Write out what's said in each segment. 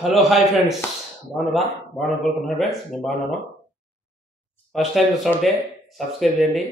Hello hi friends, బాగున్నారా? కోరుకుంటున్నాను friends, నేను బాగున్నాను. ఫస్ట్ టైం చూస్తుంటే సబ్స్క్రైబ్ చేయండి,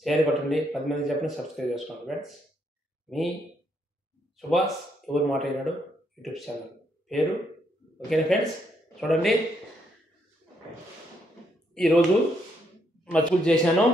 షేర్ కొట్టండి, 10 మంది చెప్పండి, సబ్స్క్రైబ్ చేసుకోండి ఫ్రెండ్స్. మీ సుభాష్ ఎవరు మాట అయినాడు యూట్యూబ్ ఛానల్ పేరు. ఓకేనా ఫ్రెండ్స్? చూడండి, ఈరోజు మచ్చుకులు చేశాను.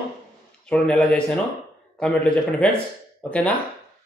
చూడండి ఎలా చేశాను, కామెంట్లో చెప్పండి ఫ్రెండ్స్. ఓకేనా?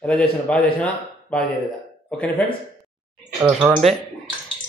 ఎలా చేశాను, బాగా చేసినా బాగా చేయలేదా? ఓకేనా ఫ్రెండ్స్? చూడండి,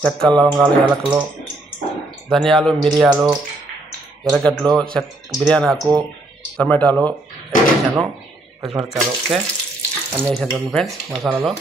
చెక్క, లవంగాలు, యాలకులు, ధనియాలు, మిరియాలు, ఎర్రగడ్డలు, బిర్యానీ ఆకు, టమాటాలు వేసాను, పచ్చిమిరపకాయలు. ఓకే, అన్నీ వేసాను. చూడండి ఫ్రెండ్స్, మసాలాలు,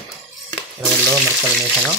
ఎర్రగడ్డలు, మిరపకాయలు వేసాను.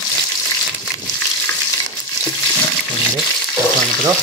చూడండి, ఇప్పుడు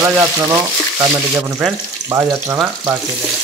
ఎలా చేస్తున్నాను కామెంట్ చెప్పండి ఫ్రెండ్స్. బాగా చేస్తున్నానా, బాగా చేయలేదా?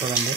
చూడండి,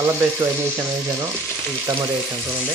అల్లం పేస్ట్ అన్నీ వేసాను. ఇది టమాటా వేసాను. చూడండి,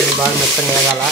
ఇది బాగా మెత్తగా వేగాల.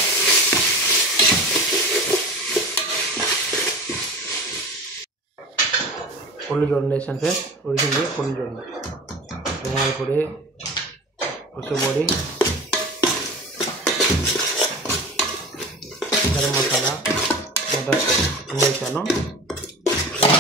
పొళ్ళు చూడండి వేసాను ఫ్రెండ్స్, ఉడికింది. పొళ్ళు చూడండి, ధనియాల పొడి, పసుపు పొడి, గరం మసాలా, అన్నీ వేసాను.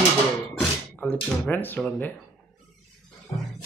ఇప్పుడు కలిపినాను ఫ్రెండ్స్. చూడండి,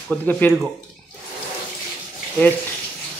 కొద్దిగా పెరుగు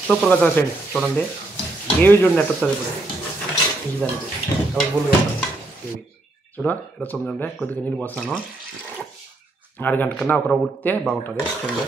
సూపర్గా వస్తుంది ఫ్రెండ్స్. చూడండి, గ్రేవీ చూడండి ఎట్ట వస్తుంది. ఇప్పుడు ఇది దానికి కవర్ఫుల్గా ఉంటుంది గ్రేవీ. ఇలా చూడండి, కొద్దిగా నీళ్ళు పోస్తాను. 6 గంటల కన్నా ఒక రోజు ఉడికితే బాగుంటుంది. చూడండి,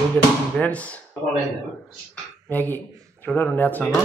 ఏం జరుగుతుంది ఫ్రెండ్స్? మ్యాగీ 2 వేస్తున్నాను.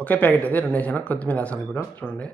ఒకే ప్యాకెట్ అది 2 వేసాను. కొత్తిమీర వేస్తాను ఇప్పుడు. చూడండి,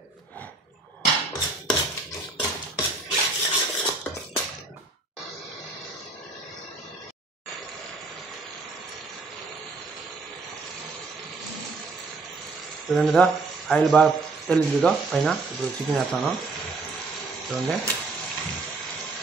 చూడండి, ఆయిల్ బాగా తెలియదు పైన. ఇప్పుడు చికెన్ వేస్తాను. చూడండి,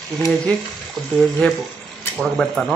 చికెన్ వేసి కొద్దిగా సేపు ఉడకబెడతాను.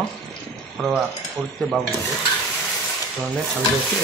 ఉడికితే బాగుంటుంది. చూడండి, కలిపేసి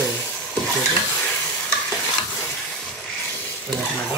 సేపు వేస్తున్నాను.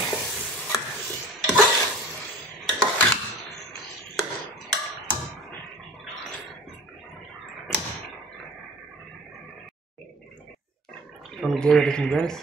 గ్రేవీ పెట్టేసింది ఫ్రెండ్స్.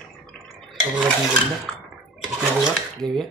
గ్రేవీ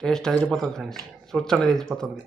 టేస్ట్ అదిరిపోతుంది ఫ్రెండ్స్. స్వచ్ఛ అనేది తెలిసిపోతుంది.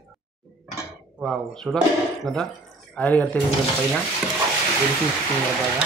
వావ్, చూడ కదా, ఆయిల్ గారు తెలియదు పైన ఉడికించుకున్న బాగా.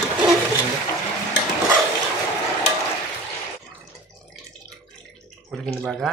ఉడికింది బాగా.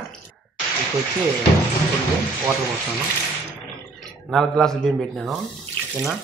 ఇప్పుడు వచ్చి వాటర్ పోస్తాను. 4 గ్లాసులు బియ్యం పెట్టినాను. ఓకేనా?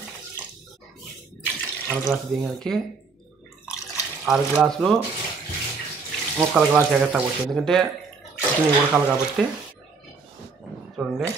4 గ్లాసులు బియ్యానికి 6 గ్లాసులు 3/4 గ్లాసు ఎగస్ట్రా పోవచ్చు, ఎందుకంటే చికెన్ ఉడకాలి కాబట్టి. చూడండి,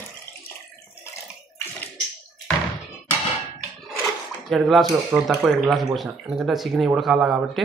7 గ్లాసులు, తక్కువ 7 గ్లాసులు పోసిన, ఎందుకంటే చికెన్ ఉడకాలా కాబట్టి.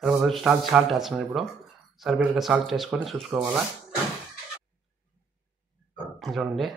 తర్వాత సాల్ట్ వేస్తున్నాను. ఇప్పుడు సరిపడగా సాల్ట్ వేసుకొని చూసుకోవాలా. చూడండి,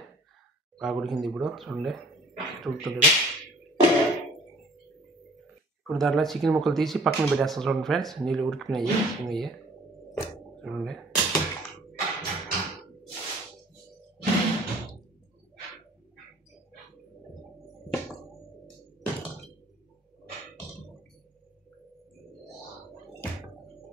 బాగా ఉడికింది. ఇప్పుడు చూడండి, ఉడుకుతుంది. ఇప్పుడు దాంట్లో చికెన్ ముక్కలు తీసి పక్కన పెట్టేస్తాను. చూడండి ఫ్రెండ్స్, నీళ్ళు ఉడికినాయి. చూడండి,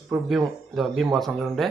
ఇప్పుడు బియ్యం పోస్తాను. చూడండి,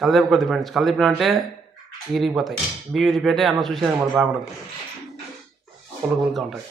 కలదిప్పకొద్ది ఫ్రెండ్స్. కలదిప్పిన అంటే ఇరిగిపోతాయి. బియ్యం ఇరిగిపోతే అన్నం చూసేది మరి బాగుంటుంది, పులుగా ఉంటుంది.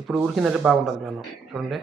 ఇప్పుడు ఉడికిందంటే బాగుంటుంది అన్నం. చూడండి,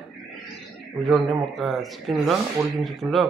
ఇప్పుడు చూడండి, చికెన్లో ఉడికిన చికెన్లో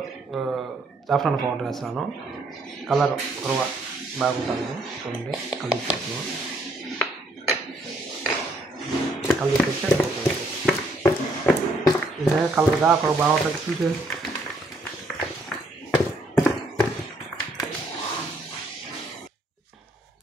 జాఫ్రాన్ పౌడర్ వేస్తాను. కలర్ బాగుంటుంది. చూడండి, కలిపి కళ్ళు పెట్టి ఇదే కలర్గా అక్కడ బాగుంటుంది చూసి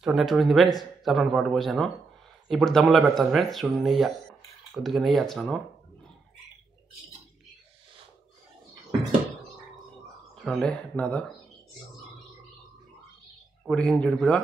చూడండి ఎట్లుంది ఫ్రెండ్స్ చేపల పాటు పోసాను. ఇప్పుడు దమ్ములో పెడతాను ఫ్రెండ్స్. చూడండి నెయ్యి కొద్దిగా నెయ్యి వేస్తున్నాను. చూడండి ఎట్నాదో ఉడికింది చూడిపిడు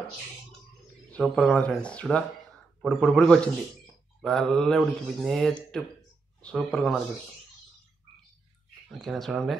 సూపర్గా ఉన్నది ఫ్రెండ్స్. చూడ పొడిగా వచ్చింది, బాగా ఉడికిపోయింది, నేట్ సూపర్గా ఉన్నది ఇప్పుడు. ఓకేనా చూడండి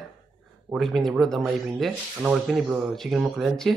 ఉడికిపోయింది, ఇప్పుడు దమ్ అయిపోయింది, అన్నం ఉడికిపోయింది. ఇప్పుడు చికెన్ ముక్కలు వేయించి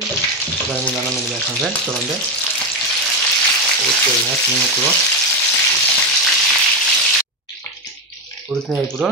దాని మీద అన్నం మీద వేస్తాం ఫ్రెండ్స్. చూడండి ఓకే చికెన్ ముక్కలు ఉడికినాయి. ఇప్పుడు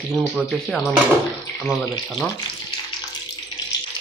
చికెన్ ముక్కలు వచ్చేసి అన్నంలో పెడతాను.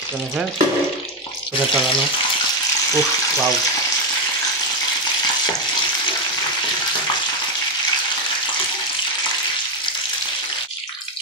ఓకేనా ఫ్రెండ్స్ పెడతాను. వావ్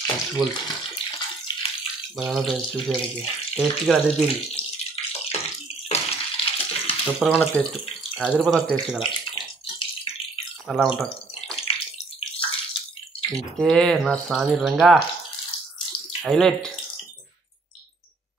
మర్చిపోల్ బాగా ఫ్రెండ్స్ చూసేదానికి టేస్ట్గా అదిరిపోయింది. సూపర్గా ఉన్న టేస్ట్ అదిరిపోతుంది టేస్ట్ కదా అలా ఉంటుంది. ఇంతే నా స్వామి రంగా హైలైట్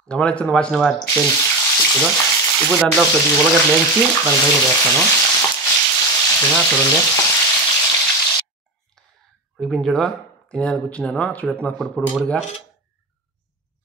గమనించింది వాసిన వారి ఫ్రెండ్స్. ఇప్పుడు దాంట్లో కొద్దిగా ఉల్లగడ్డలు వేయించి దాని పైన వేస్తాను. ఓకేనా చూడండి ఉడిపించుడు తినేదానికి కూర్చున్నాను. చూడట్నా పొడిగా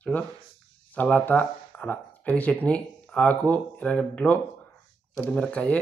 చూడు సలాత అలా పెరుగు చట్నీ ఆకు ఎర్రగడ్డలు పెద్దమిరకాయ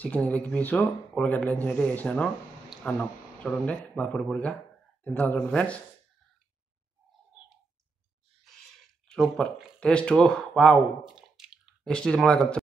చికెన్ లెగ్ పీసు ఉల్లగడ్డలు వేయించినట్టు వేసినాను. అన్నం చూడండి నా పొడిగా తింటాను. చూడండి friends super taste. Wow next ఇది మళ్ళీ